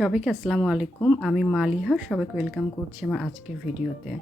সবাইকে আসসালামু আলাইকুম। আমি মালিহা, সবাইকে ওয়েলকাম করছি আমার আজকের ভিডিওতে।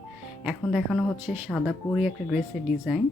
এখন দেখানো হচ্ছে সাদা পরি একটা ড্রেসের ডিজাইন,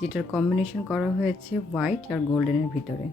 যেটার কম্বিনেশন করা হয়েছে হোয়াইট আর গোল্ডেনের ভিতরে।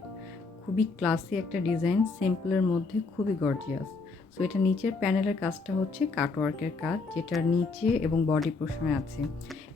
খুবই ক্লাসি একটা ডিজাইন, সিম্পলের মধ্যে খুবই গর্জিয়াস। সো এটা নিচের প্যানেলের কাজটা হচ্ছে কাটওয়ার্কের কাজ, যেটার নিচে এবং বডি পোর্শনে আছে,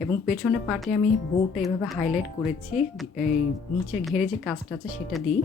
এবং পেছনের পার্টে আমি বউটা এভাবে হাইলাইট করেছি এই নিচের ঘেরে যে কাজটা আছে সেটা দিই।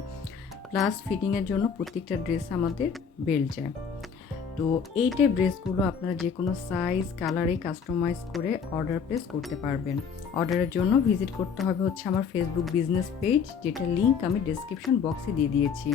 প্লাস ফিটিংয়ের জন্য প্রত্যেকটা ড্রেস আমাদের বেল্ট যায়। তো এই টাইপ ড্রেসগুলো আপনারা যে কোনো সাইজ কালারে কাস্টমাইজ করে অর্ডার প্লেস করতে পারবেন। অর্ডারের জন্য ভিজিট করতে হবে হচ্ছে আমার ফেসবুক বিজনেস পেজ, যেটা লিঙ্ক আমি ডেসক্রিপশন বক্সে দিয়ে দিয়েছি।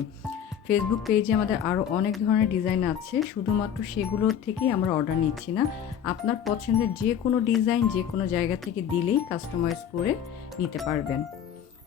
ফেসবুক পেজে আমাদের আরও অনেক ধরনের ডিজাইন আছে, শুধুমাত্র সেগুলোর থেকেই আমরা অর্ডার নিচ্ছি না। আপনার পছন্দের যে কোনো ডিজাইন যে কোনো জায়গা থেকে দিলেই কাস্টমাইজ করে নিতে পারবেন।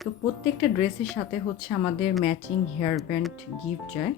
তো প্রত্যেকটা ড্রেসের সাথে হচ্ছে আমাদের ম্যাচিং হেয়ার ব্যান্ড গিফট যায়।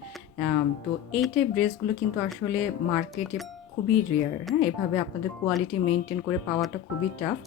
তো এই টাইপ ড্রেসগুলো কিন্তু আসলে মার্কেটে খুবই রেয়ার। হ্যাঁ, এভাবে আপনাদের কোয়ালিটি মেনটেন করে পাওয়াটা খুবই টাফ।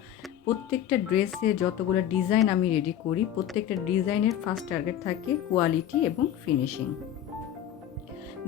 প্রত্যেকটা ড্রেসে যতগুলো ডিজাইন আমি রেডি করি, প্রত্যেকটা ডিজাইনের ফার্স্ট টার্গেট থাকে কোয়ালিটি এবং ফিনিশিং।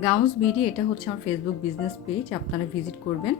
গাউন্স বিডি, এটা হচ্ছে আমার ফেসবুক বিজনেস পেজ, আপনারা ভিজিট করবেন।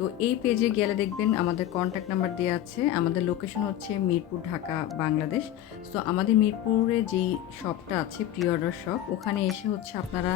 তো এই পেজে গেলে দেখবেন আমাদের কন্ট্যাক্ট নাম্বার দেওয়া আছে। আমাদের লোকেশন হচ্ছে মিরপুর, ঢাকা, বাংলাদেশ। সো আমাদের মিরপুরে যেই শপটা আছে প্রি অর্ডার শপ, ওখানে এসে হচ্ছে আপনারা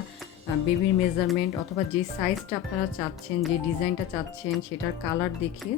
বেবির মেজারমেন্ট অথবা যে সাইজটা আপনারা চাচ্ছেন, যে ডিজাইনটা চাচ্ছেন, সেটার কালার দেখে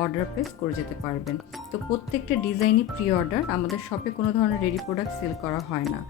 অর্ডার প্লেস করে যেতে পারবেন। তো প্রত্যেকটা ডিজাইনই প্রি অর্ডার, আমাদের শপে কোনো ধরনের রেডি প্রোডাক্ট সেল করা হয় না।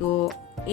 তো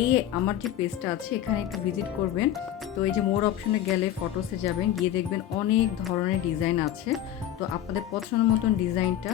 এই আমার যে পেজটা আছে এখানে একটু ভিজিট করবেন। তো এই যে মোর অপশনে গেলে ফটোসে যাবেন, গিয়ে দেখবেন অনেক ধরনের ডিজাইন আছে। তো আপনাদের পছন্দ মতন ডিজাইনটা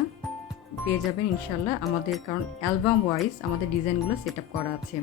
পেয়ে যাবেন ইনশাল্লাহ আমাদের, কারণ অ্যালবাম ওয়াইজ আমাদের ডিজাইনগুলো সেট আপ করা আছে।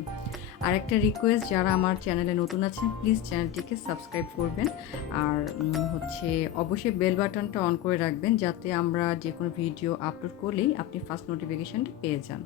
আর একটা রিকোয়েস্ট, যারা আমার চ্যানেলে নতুন আছেন প্লিজ চ্যানেলটিকে সাবস্ক্রাইব করবেন। আর হচ্ছে অবশ্যই বেল বাটনটা অন করে রাখবেন, যাতে আমরা যে কোনো ভিডিও আপলোড করলেই আপনি ফার্স্ট নোটিফিকেশানটা পেয়ে যান।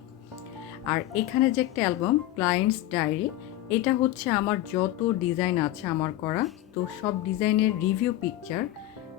আর এখানে যে একটা অ্যালবাম ক্লায়েন্টস ডায়েরি, এটা হচ্ছে আমার যত ডিজাইন আছে আমার করা, তো সব ডিজাইনের রিভিউ পিকচার,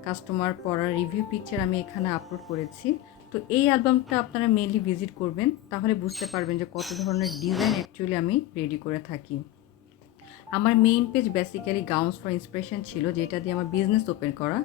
কাস্টমার পড়া রিভিউ পিকচার আমি এখানে আপলোড করেছি। তো এই অ্যালবামটা আপনারা মেনলি ভিজিট করবেন, তাহলে বুঝতে পারবেন যে কত ধরনের ডিজাইন অ্যাকচুয়ালি আমি রেডি করে থাকি। আমার main page basically gowns for inspiration ছিল, যেটা দিয়ে আমার বিজনেস ওপেন করা,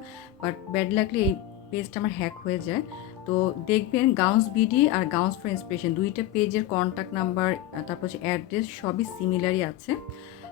বাট ব্যাড লাকলি এই পেজটা আমার হ্যাক হয়ে যায়। তো দেখবেন গাউন্স বিডি আর গাউন্স ফর ইন্সপিরেশন দুইটা পেজের কন্ট্যাক্ট নাম্বার, তারপর হচ্ছে অ্যাড্রেস সবই সিমিলারই আছে।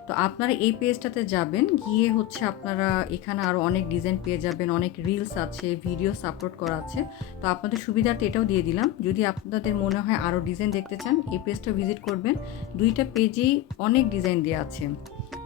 তো আপনারা এই পেজটাতে যাবেন, গিয়ে হচ্ছে আপনারা এখানে আরও অনেক ডিজাইন পেয়ে যাবেন, অনেক রিলস আছে, ভিডিওস আপলোড করা আছে। তো আপনাদের সুবিধার্থে এটাও দিয়ে দিলাম, যদি আপনাদের মনে হয় আরও ডিজাইন দেখতে চান এই পেজটা ভিজিট করবেন। দুইটা পেজেই অনেক ডিজাইন দেওয়া আছে।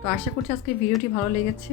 তো আশা করছি আজকের ভিডিওটি ভালো লেগেছে।